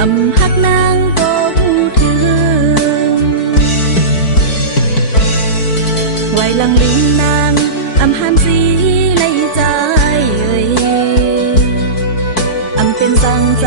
อำฮักนางก็หูถึงไว้ลังลิงนางอำหามสีไล่ใจอำเป็นสั่งใจ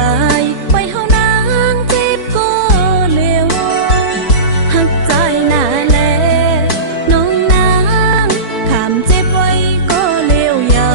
ไว้เฮานางเจ็บก็เลวหักใจหน้าแลน้องนางขามเจ็บไว้ก็เลวเยา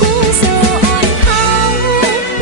กูโซอ่อนเขา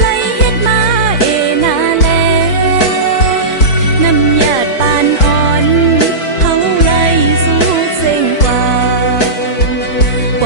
ไล่เฮ็ดมาหน้าแลน้ำหยาดปานอ่อนเฮาไล่สู้เซ็งกว่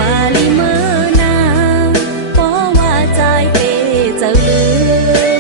าลิเมอนางบ่ว่าใจเปเจะลื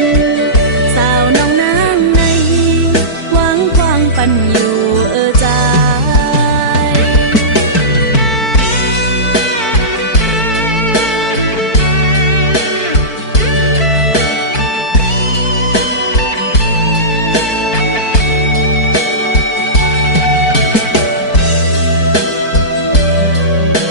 มสาวน้องนางในหวังควางปันอยู่ใจ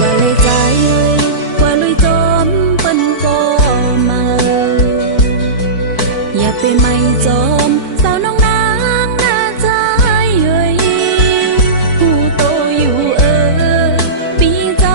ว่าเลยใจว่าลุยจอมเปิ้นก็มาอย่าเป็นไม่จอมสาวน้องนางหน้าใจผู้โตอยู่ปีใจ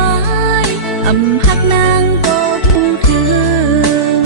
อำฮักนางก็ผู้ถึง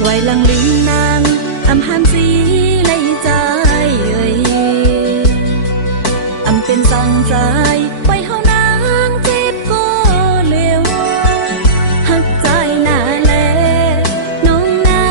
ไว้ลังลิงนางอำหามสีไล่ใจอำเป็นสั่งใจไว้เฮานางเจ็บก็เลวหักใจหน้าแลน้องนา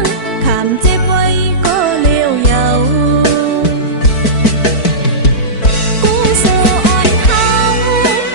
งขามเจ็บไว้ก็เลวเยากูโซอ่อนเฮา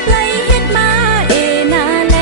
ไล่เฮ็ดมาหน้าแล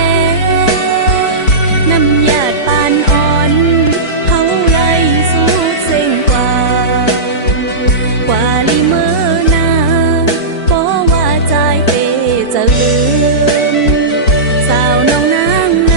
น้ำหยาดปานอ่อนเฮาไล่สู้เซ็งกว่าลิเมอนางบ่ว่าใจเปเจะลืมสาวน้องนางใน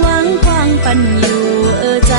หวังควางปันอยู่ใจ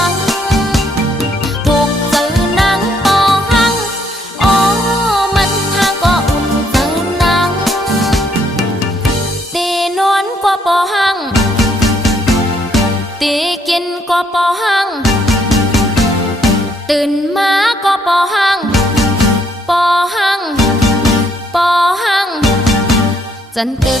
Dân kết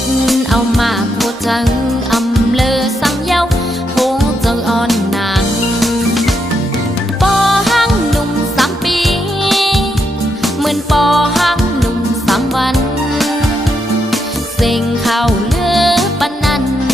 ao mà cô trắng âm lơ sang nhau hố dâng on nàng Bò hang nung sám pi Mươn bò hang nung sám văn Sinh khảo lứa bắn ăn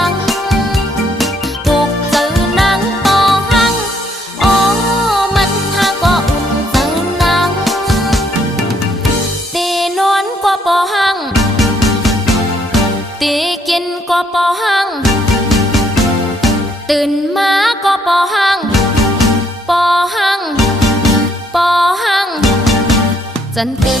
chân kết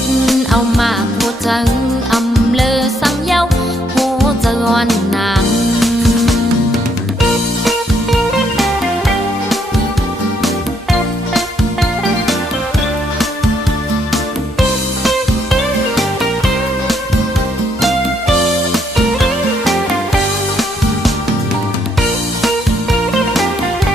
ao mà cô trắng âm lơ sang nhau hô giòn nàng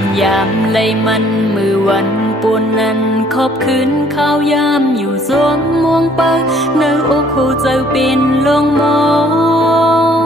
ำยามไลมันมือวันปวนนั้นขอบคืนข้าวยามอยู่สวมมวงเปิงเนื้ออกหูเจอเป็นลงมอ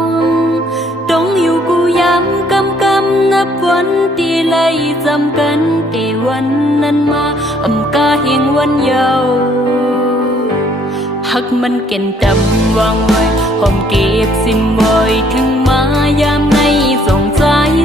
งต้องอยู่กูยามกำนับวันตีไล่จำกันแต่วันนั้นมากาเฮียงวันเยาว์หักมันเก่นจำวางไว้หอมเก็บสิมไว้ถึงมายามในส่งใจ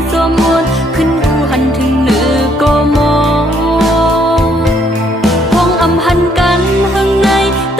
สวมมวนขึ้นหูหันถึงเนื้อก็มองพองหันกันข้างใน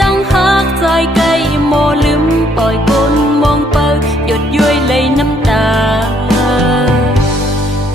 ตั้งหักใจไกลโมลืมปล่อยกลมองเปิดหยดย้อยเลยน้ำตา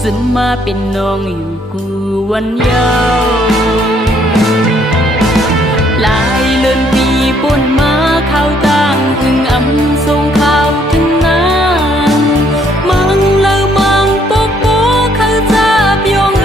จะมาเป็นน้องอยู่กูวันยาวหลายเลือนปีป่นมาเข้าต่างถึงส่งข่าวถึงนางมังเลอมังปกโปเขาจับยอง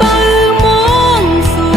ปือมองสู่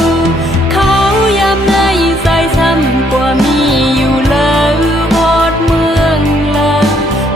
เขายามในใจช้ำกว่ามีอยู่เลยหอดเมืองเลย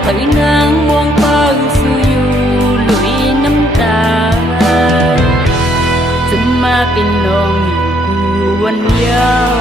เฮ้ยนางมองเปิงสู่อยู่ลุยน้ำตาจะมาเป็นน้องอยู่กูวันยาว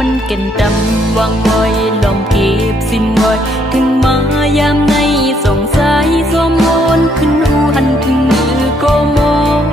มันเก่นจำวางไว้ลอมเก็บสิ้นไว้ถึงมายามในสงสัยสวมมนขึ้นหูหันถึงมือก็มอง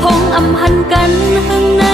พองหันกันข้างใน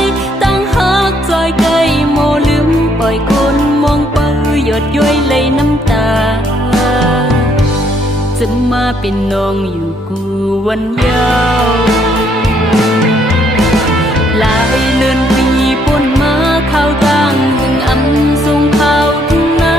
ตั้งหักจอยไกลโมลืมปล่อยคนมองเปื้อหยดย้อยเลยน้ำตาจะมาเป็นน้องอยู่กูวันยาวหลายเลือนปีป่นมาเข้าต่างถึงส่งข่าวถึงนา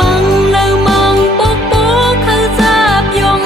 มังเลอมังปกโปเขาจับยอง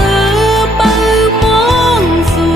ปือมองสู่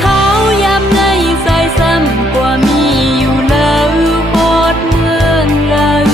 เขายามในใจซ้ำกว่ามีอยู่แล้วหอดเมืองแล้ว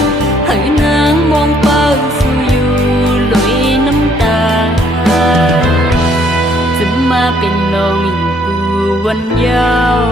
ให้นางมองเปิงสู่อยู่ลอยน้ำตาจะมาเป็นน้องอยู่กูวันยาว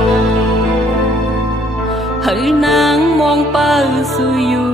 ให้นางมองเปิงสู่อยู่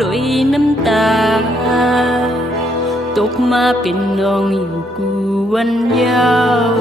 ลอยน้ำตาตกมาเป็นน้องอยู่กูวันยาว